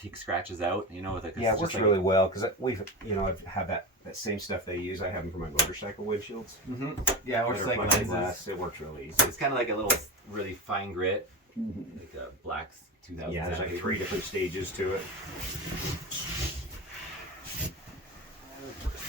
take scratches out, you know, with like Yeah, it works really well because I've had that same stuff they use. I have them for my motorcycle windshields. Mm-hmm. Yeah, or That it's are like plexiglass. lenses. It works really easy. It's kind of like a little really fine grit, like a black 2000. Yeah, there's like 3 different stages to it.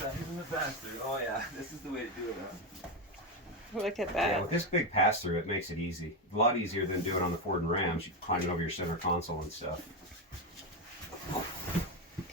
Using the pass-through. Oh yeah, this is the way to do it. Look at Yeah, that. with this big pass through, it makes it easy. A lot easier than doing on the Ford and Rams. You climb it over your center console and stuff.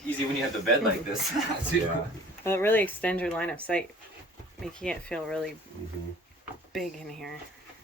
Easy when you have the bed like this. too. Yeah. Well, it really extends your line of sight, making it feel really big in here.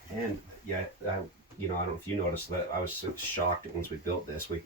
And yeah, I don't know if you noticed that I was so shocked that once we built this, we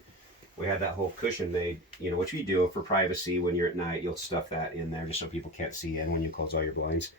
had that whole cushion made, which we do for privacy. When you're at night, you'll stuff that in there just so people can't see in when you close all your blinds.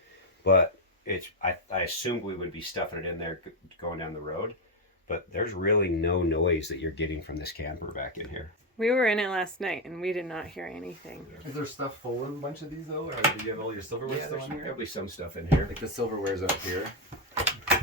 But I assumed we would be stuffing it in there going down the road, but there's really no noise that you're getting from this camper back in here. We were in it last night and we did not hear anything. Is there stuff full in a bunch of these though, or do you have all your silverware still in here? There'll be some stuff in here. Like the silverware's up here,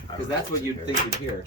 because that's what you'd think you'd hear.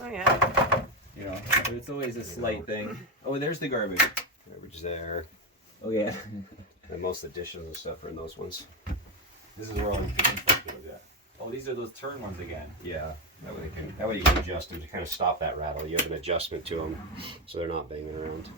Oh yeah. But it's always a slight thing. Oh, there's the garbage. Garbage there. Oh yeah. And most of the dishes and stuff are in those ones. This is where all the kitchen stuff goes. Yeah. Oh, these are those turn ones again. Yeah, that way you can adjust them to kind of stop that rattle. You have an adjustment to them, so they're not banging around.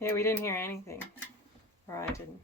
Yeah, we didn't hear anything. Or I didn't.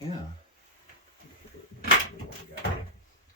Yeah.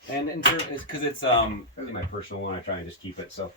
And in turn, because it's That's my personal one. I try and just keep it. So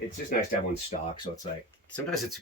it's just nice to have one stock. So it's like sometimes it's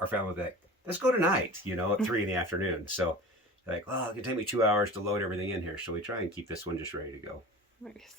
our family will be like, let's go tonight. At 3 in the afternoon. So like, well, it can take me 2 hours to load everything in here. So we try and keep this one just ready to go. Nice.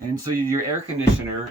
And so your air conditioner,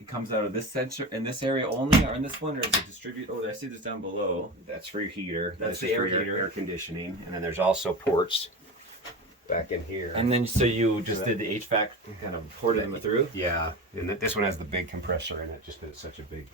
it comes out of this sensor in this area only, or in this one, or is it distribute? Oh, I see this down below. That's for your heater. That's This the is for air your heater. air conditioning, and then there's also ports back in here. And then so you just did the HVAC, kind of ported them through. Yeah, and this one has the big compressor in it. Just that it's such a big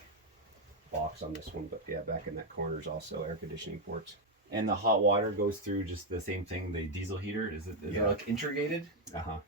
box on this one. But yeah, back in that corner is also air conditioning ports. And the hot water goes through just the same thing. The diesel heater is it like integrated?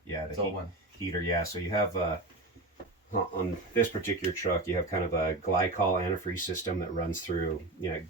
Yeah, It's all one. heater. Yeah, so you have on this particular truck, you have kind of a glycol antifreeze system that runs through,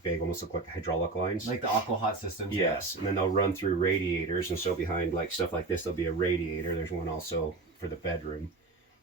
big, almost look like hydraulic lines. Like the aqua hot systems. Yes, and then they'll run through radiators, and so behind like stuff like this, there'll be a radiator. There's one also for the bedroom,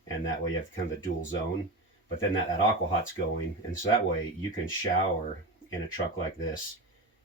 and that way you have kind of the dual zone. But then that aqua hot's going, and so that way you can shower in a truck like this,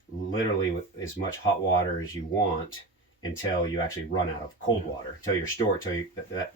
literally with as much hot water as you want, until you actually run out of cold water, until you're stored,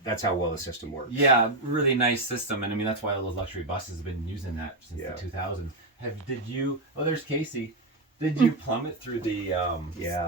that's how well the system works. Yeah, really nice system, and I mean that's why all those luxury buses have been using that since Yeah. the 2000s. Oh, there's Casey. Did you plumb it through the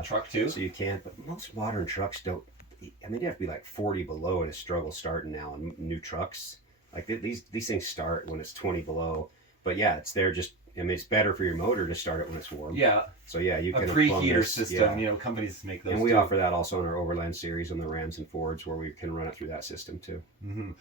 truck too? So you can't, but most modern trucks don't. I mean, you have to be like 40 below to struggle starting now in new trucks. Like these things start when it's 20 below. But yeah, it's there just. I mean, it's better for your motor to start it when it's warm. Yeah. So yeah, you A can preheater this, system. yeah. Companies make those. And we too. offer that also in our Overland series on the Rams and Fords, where we can run it through that system too. Mm-hmm.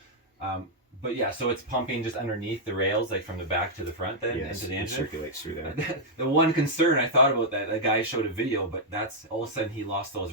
But yeah, so it's pumping just underneath the rails, like from the back to the front, then Yes, into the it engine. circulates through that. The one concern I thought about that, a guy showed a video, but that's all of a sudden he lost those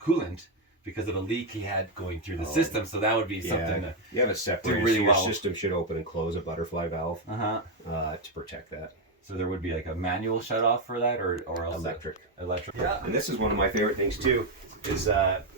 coolant because of a leak he had going through the system. So that would be something. Yeah, you have it separated. really so your well. system should open and close a butterfly valve To protect that. So there would be like a manual shut off for that, or else Electric. Electric. Yeah, and this is one of my favorite things too. Is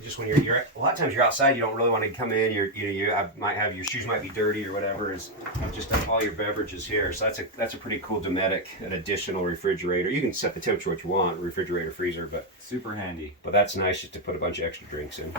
just when you're a lot of times you're outside, you don't really want to come in. You might have your shoes might be dirty or whatever. Is just dump all your beverages here. So that's a pretty cool Dometic, an additional refrigerator. You can set the temperature what you want, refrigerator, freezer, but Super handy. that's nice just to put a bunch of extra drinks in.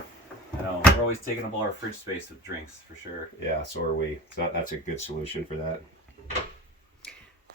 I know we're always taking up all our fridge space with drinks for sure. Yeah, so are we. So that's a good solution for that.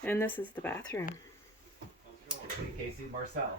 And this is the bathroom, Casey, Marcel.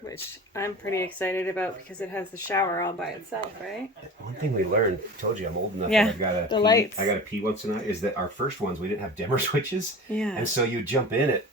which I'm pretty excited about because it has the shower all by itself, right? One thing we learned, told you I'm old enough Yeah, that I've got to the pee. lights. I got to pee once a night. Is that our first ones we didn't have dimmer switches? Yeah. And so you jump in at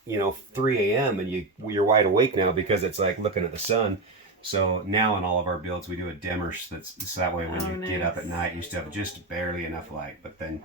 3 a.m. and you're wide awake now because it's like looking at the sun. So now in all of our builds we do a dimmer so that way when you get up at night you still have just barely enough light. But then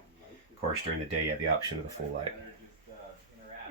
of course during the day you have the option of the full light.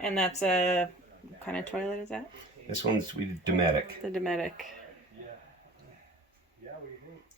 And that's a what kind of toilet is that? This one's we did Dometic. The Dometic.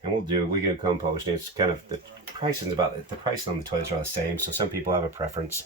And we do compost. And it's kind of the price on the toilets are the same. So some people have a preference.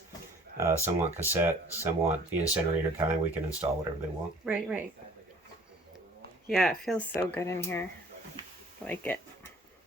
Some want cassette, some want the incinerator kind. We can install whatever they want. Right. Yeah, it feels so good in here. I like it.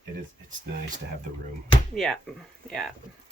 It's nice to have the room. Yeah.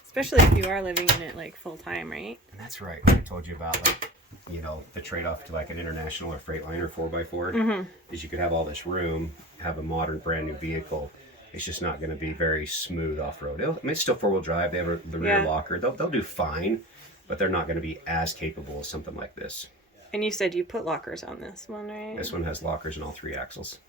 Especially if you are living in it like full time, right? And that's right. I told you about like, you know, the trade-off to like an International or Freightliner 4x4 is you could have all this room, have a modern brand new vehicle. It's just not going to be very smooth off-road. I mean, it's still four-wheel drive. They have the rear locker. They'll do fine, but they're not going to be as capable as something like this. And you said you put lockers on this one, right? This one has lockers in all three axles.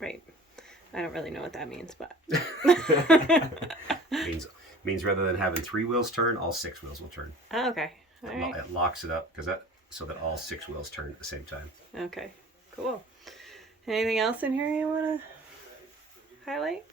Right. I don't really know what that means, but means rather than having 3 wheels turn, all 6 wheels will turn. oh, okay. All right. It locks it up so that all 6 wheels turn at the same time. Okay. Cool. Anything else in here you want to highlight?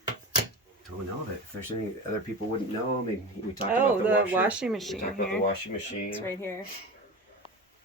Don't know that if there's any other people wouldn't know. I mean, we talked Oh, about the washing machine We talked here. about the washing machine. It's right here.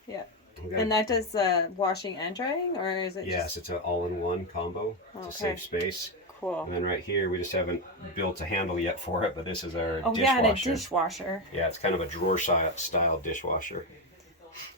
Yeah. Okay. And that does washing and drying, or is it Yes, just... it's an all-in-one combo. It's a safe space. Cool. And then right here, we just haven't built a handle yet for it, but this is our Oh, dishwasher. yeah, and a dishwasher. Yeah, it's kind of a drawer-style dishwasher.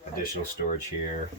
Additional storage here.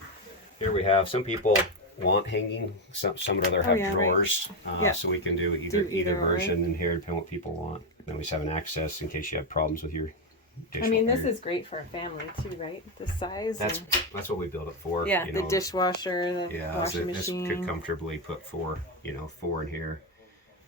Here we have, some people want hanging, some would rather have drawers. So we can do either version in here, depending on what people want. Then we just have an access in case you have problems with your dishwasher. I mean, this is great for a family too, right? This size. That's what we built it for. Yeah, you the know. dishwasher, the washing This machine. could comfortably put four in here.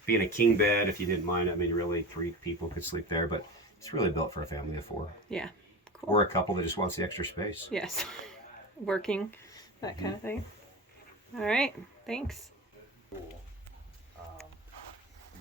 Being a king bed, if you didn't mind, I mean, really 3 people could sleep there, but it's really built for a family of 4. Yeah, cool. Or a couple that just wants the extra space. Yes, working, that kind of thing. All right, thanks. Cool.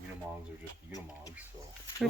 Unimogs are just Unimogs, so. A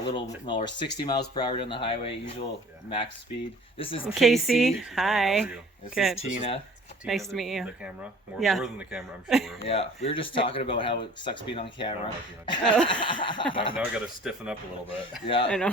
little more 60 miles per hour down the highway, usual max speed. This is Casey, hi. This Good. is Tina. Nice to meet you. The camera, more than the camera, I'm sure. Yeah, we were just talking about how it sucks being on camera. Now I got to stiffen up a little bit. Yeah, I know.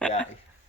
yeah.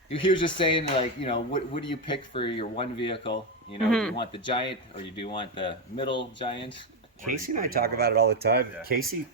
He was just saying, like, you know, what do you pick for your one vehicle? You know, do you want the giant or you do want the middle giant? Casey and I talk about it all the time. Yeah. Casey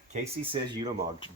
says Unimog,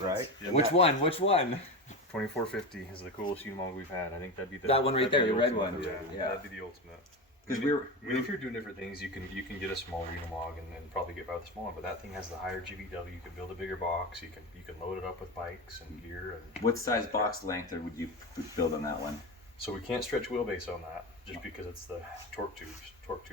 right? Yeah, Which one? 2450 is the coolest Unimog we've had. I think that'd be That one right there, the red one. Yeah, that'd be the ultimate. Because if you're doing different things, you can get a smaller Unimog and probably get by with a smaller. But that thing has the higher GVW. You can build a bigger box. You can load it up with bikes and gear. And what size box length would you build on that one? so we can't stretch wheelbase on that just because it's the torque tube.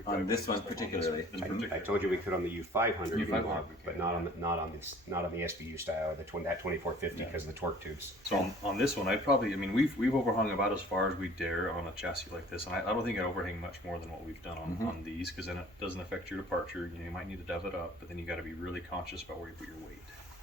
On this one particularly. I told you we could on the U500, but not on the SBU style, that 2450 because of the torque tubes. So on this one, we've overhung about as far as we dare on a chassis like this, and I don't think I overhang much more than what we've done on these, because then it doesn't affect your departure. You might need to dev it up, but then you got to be really conscious about where you put your weight.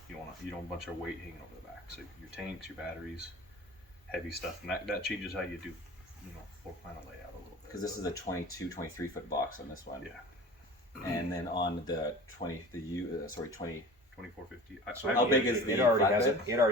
You don't want a bunch of weight hanging over the back. So your tanks, your batteries, heavy stuff, and that changes how you do, floor plan and layout a little bit. Because this is a 23 foot box on this one. Yeah. And then on the 2450. So how big is the it already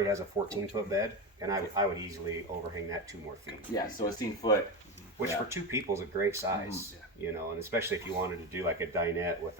has a 14-foot bed, and I would easily overhang that 2 more feet. Yeah, so a 16 foot. Which for 2 people is a great size, and especially if you wanted to do like a dinette with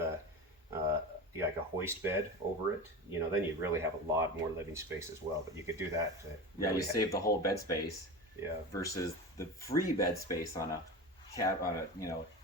like a hoist bed over it, then you'd really have a lot more living space as well. But you could do that. You save the whole bed space. Yeah. Versus the free bed space on a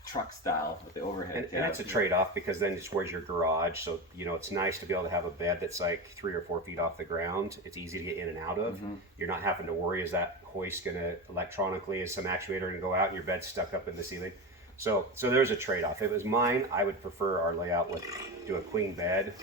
truck style with the overhead. And that's a trade-off, because then it's where's your garage. So it's nice to be able to have a bed that's like 3 or 4 feet off the ground. It's easy to get in and out of. You're not having to worry, is that hoist gonna electronically, is some actuator gonna go out and your bed's stuck up in the ceiling. So there's a trade-off. If it was mine, I would prefer our layout with do a queen bed,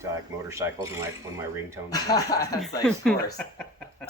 to like motorcycles when my ringtone. That's like, of course.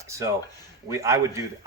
So I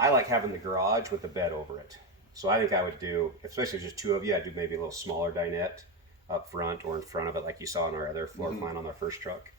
like having the garage with the bed over it. So I think I would do, especially if there's 2 of you, I'd do maybe a little smaller dinette up front or in front of it, like you saw in our other floor plan on our first truck.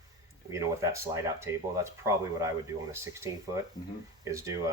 With that slide out table, that's probably what I would do on a 16-foot. Is do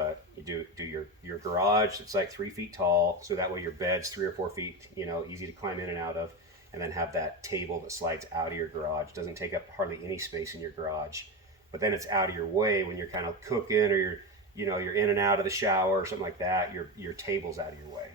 your garage. It's like 3 feet tall, so that way your bed's 3 or 4 feet, easy to climb in and out of, and then have that table that slides out of your garage. Doesn't take up hardly any space in your garage, but then it's out of your way when you're kind of cooking or you're in and out of the shower or something like that. Your table's out of your way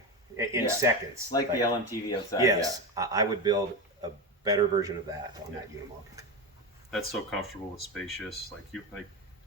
in seconds. Like the LMTV outside. Yes, yeah. I would build a better version of that on that Unimog. That's so comfortable. It's spacious. I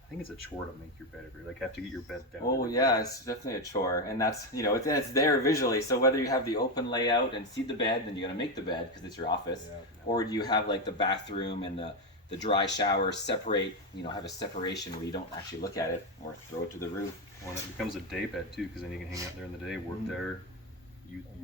think it's a chore to make your bed every. Have to get your bed down. Oh yeah, it's definitely a chore, and that's it's there visually. So whether you have the open layout and see the bed, then you're gonna make the bed because it's your office, or do you have like the bathroom and the dry shower separate? Have a separation where you don't actually look at it or throw it to the roof. Well, it becomes a day bed too, because then you can hang out there in the day, work there.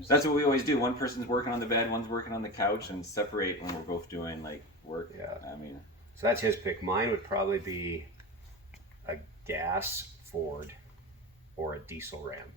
That's what we always do. One person's working on the bed, one's working on the couch, and separate when we're both doing like work. Yeah. I mean, So that's his pick. Mine would probably be a gas Ford or a diesel Ram.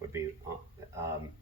Would be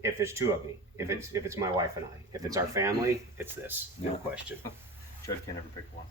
if it's two of me. If it's my wife and I. If it's our family, it's this. No question. Judd can't ever pick one.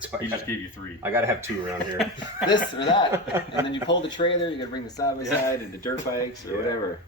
So He just gave you 3. I gotta have 2 around here. this or that, and then you pull the trailer. You got to bring the side by side and the dirt bikes or whatever.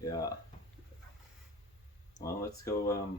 Yeah. Well, let's go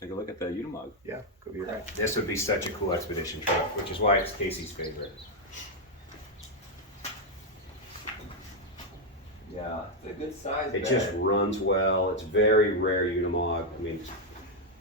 take a look at the Unimog. Yeah, could be right. This would be such a cool expedition truck, which is why it's Casey's favorite. Yeah, it's a good size. It just runs well. It's very rare Unimog. I mean,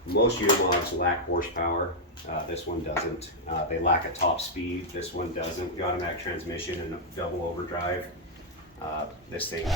most Unimogs lack horsepower. This one doesn't. They lack a top speed. This one doesn't. The automatic transmission and a double overdrive. This thing.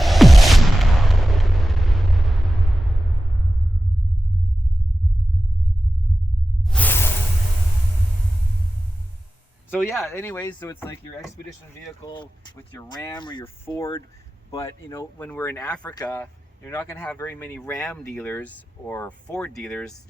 So yeah, anyways, so it's like your expedition vehicle with your Ram or your Ford, but you know, when we're in Africa, you're not gonna have very many Ram dealers or Ford dealers.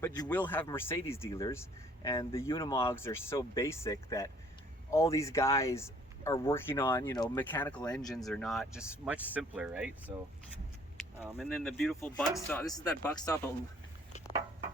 But you will have Mercedes dealers, and the Unimogs are so basic that all these guys are working on, you know, mechanical engines are not just much simpler, right? So, and then the beautiful buckstop. This is that buckstop.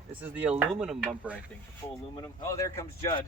This is the aluminum bumper, I think, the full aluminum. Oh, there comes Judd.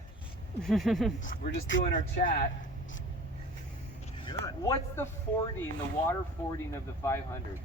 We're just doing our chat. Good. What's the fording, the water fording of the 500?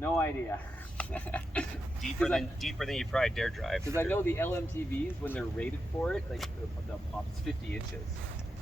No idea. Deeper than you probably dare drive. Because I know the LMTVs, when they're rated for it, like the pop's 50 inches.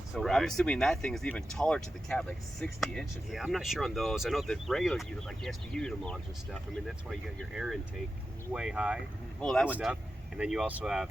So Right. I'm assuming that thing is even taller to the cab, like 60 inches. Yeah, I'm not sure on those. I know the regular like the SBU Unimogs and stuff. I mean, that's why you got your air intake way high. Well, that and one stuff. And then you also have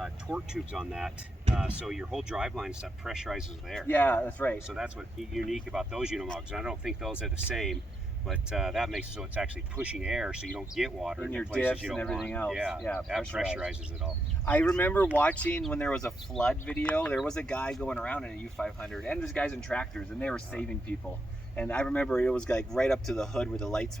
torque tubes on that, so your whole driveline stuff pressurizes there. Yeah, that's right. So that's what's unique about those Unimogs. I don't think those are the same, but that makes it so it's actually pushing air, so you don't get water In your places dips you don't and everything want. else. Yeah, that pressurized. pressurizes it all. I remember watching when there was a flood video, there was a guy going around in a U500, and there's guys in tractors, and they were saving people. And I remember it was like right up to the hood where the lights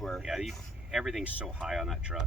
were. Yeah, everything's so high on that truck.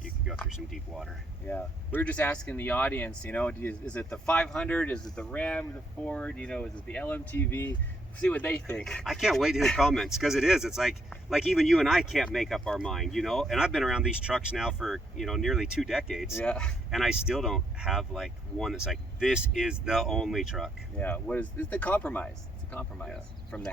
You can go through some deep water. Yeah, we were just asking the audience, you know, is it the 500? Is it the Ram, the Ford? You know, is it the LMTV? See what they think. I can't wait to hear comments, because it is. It's like even you and I can't make up our mind, you know. And I've been around these trucks now for, you know, nearly 2 decades. Yeah. And I still don't have like one that's like, this is the only truck. Yeah. It's the compromise? It's a compromise. Yeah. From the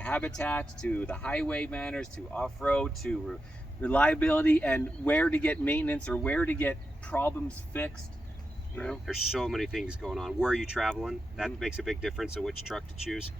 habitat to the highway manners to off-road to reliability and where to get maintenance or where to get problems fixed. You know? There's so many things going on. Where are you traveling? That makes a big difference of which truck to choose.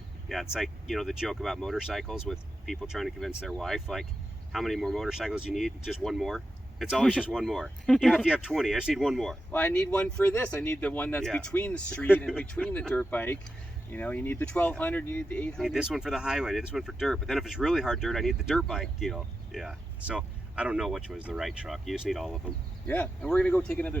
Yeah, it's like, you know, the joke about motorcycles with people trying to convince their wife, like, how many more motorcycles do you need? Just one more? It's always just one more. Even if you have 20, I just need one more. Well, I need one for this. I need the one that's between the street and between the dirt bike. You know, you need the 1200, you need the 800. I need this one for the highway, I need this one for dirt. But then if it's really hard dirt, I need the dirt bike, you know. Yeah. So I don't know which one's the right truck. You just need all of them. Yeah. And we're going to go take another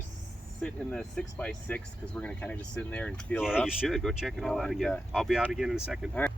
sit in the 6x6 because we're going to kind of just sit in there and feel it up. Yeah, you should. Go check it all out again. I'll be out again in a second. All right.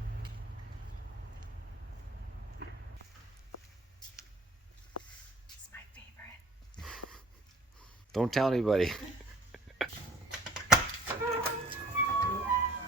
It's my favorite. Don't tell anybody.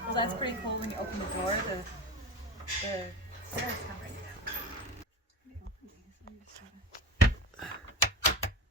Well, that's pretty cool when you open the door. The stairs come right down.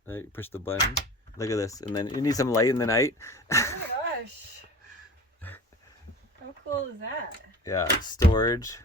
Right, push the button. Look at this, and then you need some light in the night. Oh my gosh. How cool is that? Yeah, storage.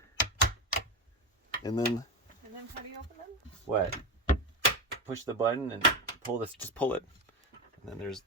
And then And then how do you open them? what? Push the button and pull this. Just pull it. And then there's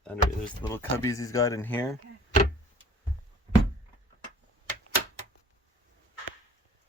little cubbies he's got in here.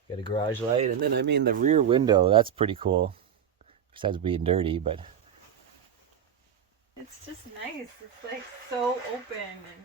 Got a garage light, and then I mean the rear window. That's pretty cool. Besides being dirty, but It's just nice. It's like so open and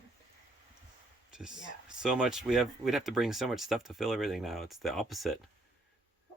just so much. We'd have to bring so much stuff to fill everything now. It's the opposite.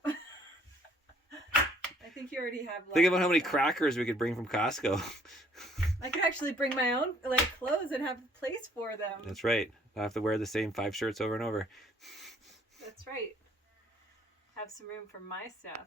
I think you already have. Think about how many crackers we could bring from Costco. I could actually bring my own like clothes and have a place for them. That's right. I have to wear the same 5 shirts over and over. That's right. Have some room for my stuff.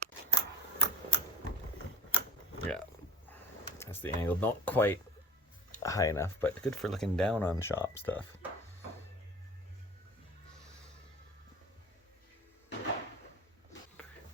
Yeah. That's the angle. Not quite high enough, but good for looking down on shop stuff.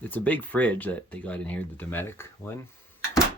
It's a big fridge that they got in here, the Dometic one. I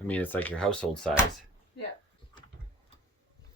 mean, it's like your household size. Yeah.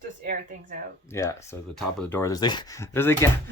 Just air things out. Yeah, so the top of the door, there's a gap.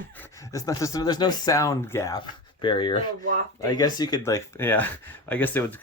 There's no sound gap barrier. Little wafting. I guess you could I guess it would.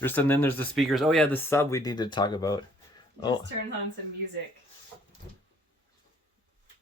Then there's the speakers. Oh yeah, the sub we need to talk about. Just turns on some music.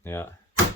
Yeah. Look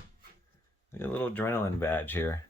at a little adrenaline badge here.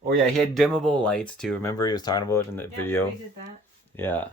Oh yeah, he had dimmable lights too. Remember he was talking about in the video? We did that. Yeah.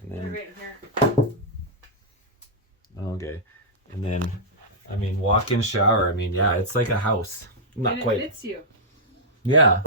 And They're then right here. okay. And then I mean walk-in shower. I mean, yeah, it's like a house. Not And quite. it fits you. Yeah,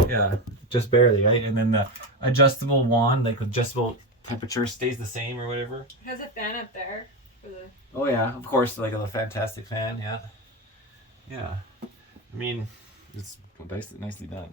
just barely, right? And then the adjustable wand, like adjustable temperature stays the same or whatever. It has a fan up there for the. Oh yeah, of course, like a fantastic fan, yeah. Yeah. I mean, it's nicely done.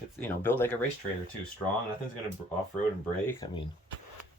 It's, built like a race trailer too, strong. Nothing's gonna off-road and brake. I mean,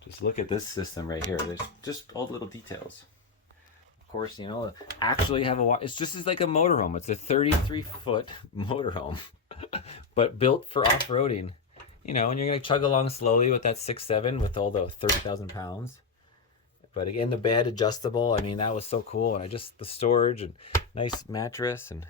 just look at this system right here. There's just all the little details. Of course, actually have it's just as like a motorhome. It's a 33-foot motorhome, but built for off-roading. And you're gonna chug along slowly with that 6.7 with all the 30,000 pounds. But again, the bed adjustable. I mean, that was so cool. And the storage and nice mattress and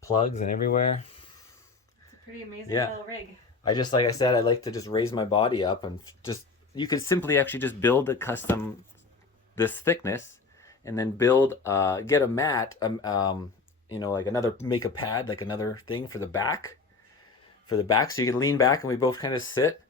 plugs and everywhere. It's a pretty amazing little rig. Like I said, I like to just raise my body up and you could simply actually just build a custom, this thickness, and then get a mat, make a pad, like another thing for the back. So you can lean back and we both kind of sit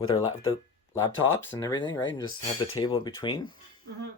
with our the laptops and everything, right? And just have the table in between. Mm-hmm.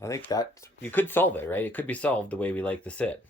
I think that you could solve it, right? It could be solved the way we like to sit.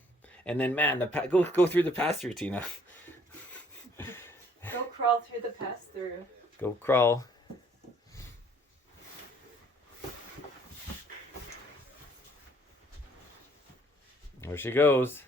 And then, man, go through the pass-through, Tina. Go crawl through the pass-through. Go crawl. There she goes.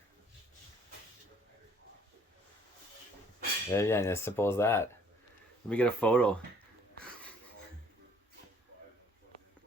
Yeah, as simple as that. Let me get a photo.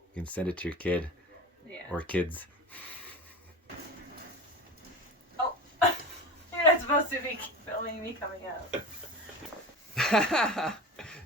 You can send it to your kid. Yeah. Or kids. Oh, you're not supposed to be filming me coming out.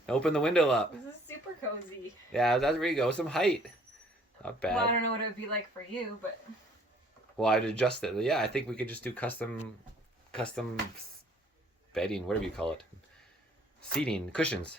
Open the window up. This is super cozy. Yeah, that's where you go. Some height. Not bad. Well, I don't know what it would be like for you, but. Well, I'd adjust it. Yeah, I think we could just do custom bedding, whatever you call it. Seating, cushions.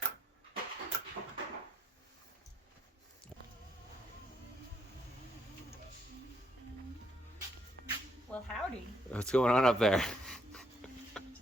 Well, howdy. What's going on up there?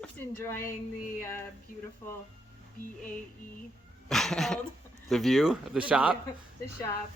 Just enjoying the beautiful BAE. Called. The view of the shop? View, the shop.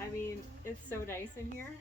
I mean, it's so nice in here.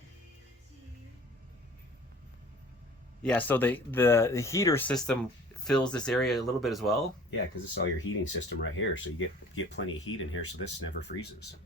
Yeah, so the heater system fills this area a little bit as well. Yeah, because it's all your heating system right here, so you get plenty of heat in here, so this never freezes.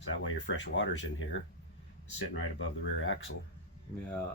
So that way your fresh water's in here, sitting right above the rear axle. Yeah,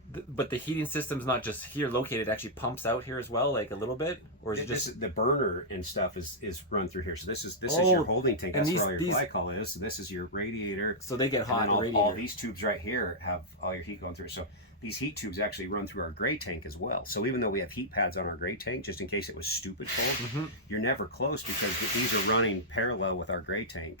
but the heating system's not just here located; it actually pumps out here as well, like a little bit, or is it just the burner and stuff is run through here? So this is your holding tank. That's where all your glycol is. So this is your radiator. So they get hot. All these tubes right here have all your heat going through. So these heat tubes actually run through our gray tank as well. So even though we have heat pads on our gray tank, just in case it was stupid cold, you're never close because these are running parallel with our gray tank.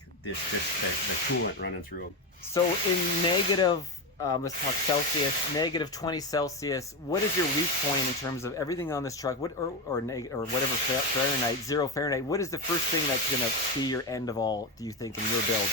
The coolant running through them. So in negative, let's talk Celsius, negative 20 Celsius. What is your weak point in terms of everything on this truck? What or whatever Fahrenheit, 0 Fahrenheit? What is the first thing that's gonna be your end of all? Do you think in your build?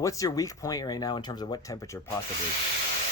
What's your weak point right now in terms of what temperature possibly?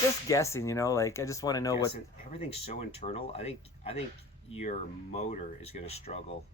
Just guessing, I just want to know what. Everything's so internal. I think your motor is going to struggle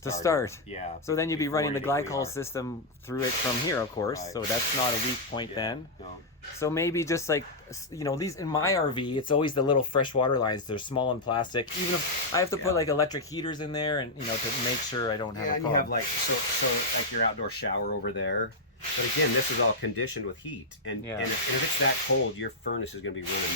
to start. Yeah. So then you'd be running the glycol system through it from here, of course. Right. So that's not a weak point then. No. So maybe just like, these in my RV, it's always the little freshwater lines. They're small and plastic. Even if I have to put like electric heaters in there and, to make sure I don't have a problem. And you have like, so like your outdoor shower over there. But again, this is all conditioned with heat, and Yeah. and if it's that cold, your furnace is going to be running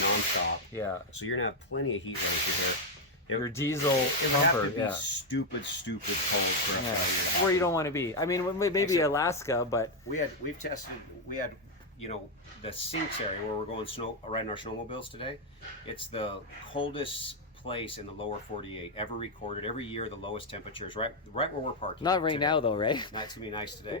nonstop. Yeah. So you're gonna have plenty of heat running through here. Your diesel It would have pumper, to be yeah. stupid cold for us Yeah. out here. Where you don't want to be. I mean, maybe Except- Alaska, but We've tested. We had, you know, the Sinks area where we're going riding our snowmobiles today. It's the coldest place in the lower 48 ever recorded. Every year, the lowest temperatures, right where we're parking. not right today. now though, right? It's gonna be nice today.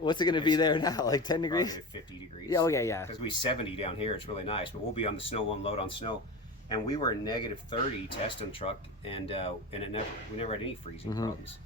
What's it going to be It's there now? Like 10 degrees? Probably 50 degrees. Yeah, okay, yeah. Because we 70 down here, it's really nice. But we'll be on the snow, unload on snow, and we were in negative 30 testing truck, and we never had any freezing problems.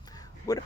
What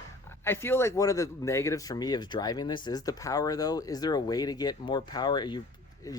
I feel like one of the negatives for me of driving this is the power though. Is there a way to get more power? You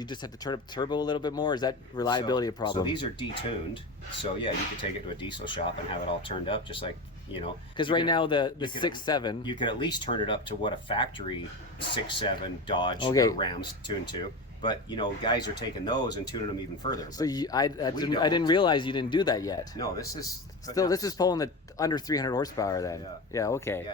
just have to turn up the turbo a little bit more? Is that reliability a problem? So these are detuned. So yeah, you could take it to a diesel shop and have it all turned up, just like, you know. Because you right can- now the you can- 6.7. You can at least turn it up to what a factory 6.7 Dodge Okay. Rams tune to. But you know, guys are taking those and tuning them even further. So I We didn't don't. realize you didn't do that yet. No, this is Still, this is pulling the under 300 horsepower then. Yeah. Yeah, okay. Yeah,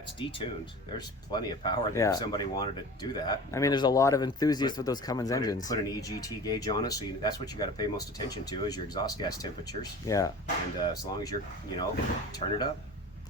it's detuned. There's plenty of power there Yeah. if somebody wanted to do that. I mean, there's a lot of enthusiasts with those Cummins engines. Put an EGT gauge on it, so that's what you got to pay most attention to is your exhaust gas temperatures. Yeah. And as long as you're, you know, turn it up.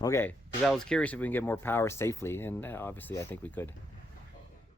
Okay. Because I was curious if we can get more power safely, and obviously I think we could.